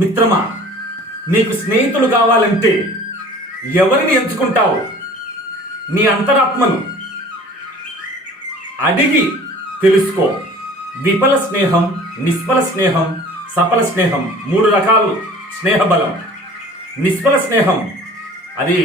మిత్రమా, నీకు స్నేహితులు కావాలంటే ఎవరిని ఎంచుకుంటావు? నీ అంతరాత్మను అడిగి తెలుసుకో. విఫల స్నేహం, నిష్ఫల స్నేహం, సఫల స్నేహం, 3 రకాలు స్నేహ బలం. నిష్ఫల స్నేహం అది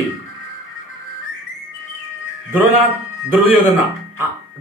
దుర్యోధన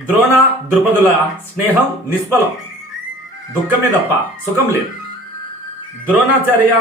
ద్రోణ ద్రుపదుల స్నేహం నిష్ఫలం, దుఃఖమే తప్ప సుఖం లేదు. ద్రోణాచార్య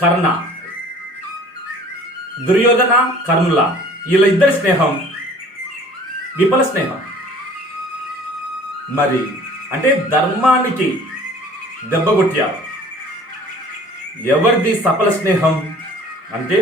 కర్ణ, దుర్యోధన కర్ణుల వీళ్ళ ఇద్దరి స్నేహం విఫల స్నేహం. మరి అంటే ధర్మానికి దెబ్బ కొట్టారు. ఎవరిది సఫల స్నేహం అంటే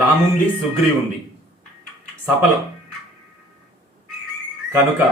రాముంది, సుగ్రీవుంది సఫలం. కనుక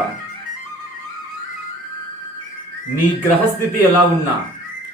నీ గ్రహస్థితి ఎలా ఉన్నా,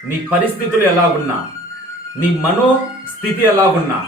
నీ పరిస్థితులు ఎలా ఉన్నా, నీ మనోస్థితి ఎలా ఉన్నా,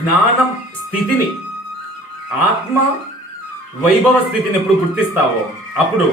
జ్ఞానం స్థితిని, ఆత్మ వైభవ స్థితిని ఎప్పుడు గుర్తిస్తావో అప్పుడు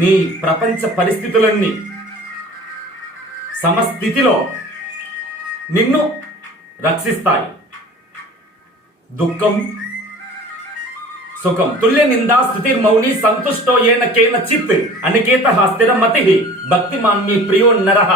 నీ ప్రపంచ పరిస్థితులన్నీ సమస్థితిలో నిన్ను రక్షిస్తాయి. దుఃఖం సుఖం తుల్య నిందా స్థుతిర్మౌని సంతుష్టో ఏన కేన చిత్ అనికేత స్థిరమతి భక్తిమాన్మి ప్రియో నరః.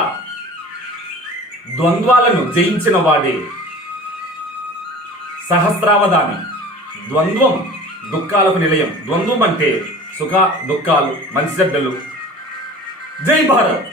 ద్వంద్వాలను జయించిన వాడే సహస్రావధాని. ద్వంద్వం దుఃఖాలకు నిలయం. ద్వంద్వం అంటే సుఖ దుఃఖాలు, మంచి చెడ్డలు. జై భారత్.